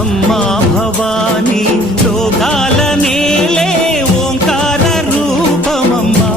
అమ్మా భవానీ లోకాల నేలే ఓంకార రూపమమ్మా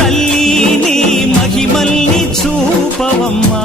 తల్లిని మహిమల్ని చూపవమ్మా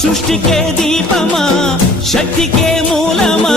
సృష్టికే దీపమా శక్తికే మూలమా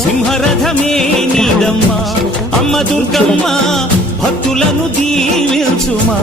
సింహరథమే నీదమ్మా అమ్మ దుర్గమ్మ భక్తులను దీవించుమా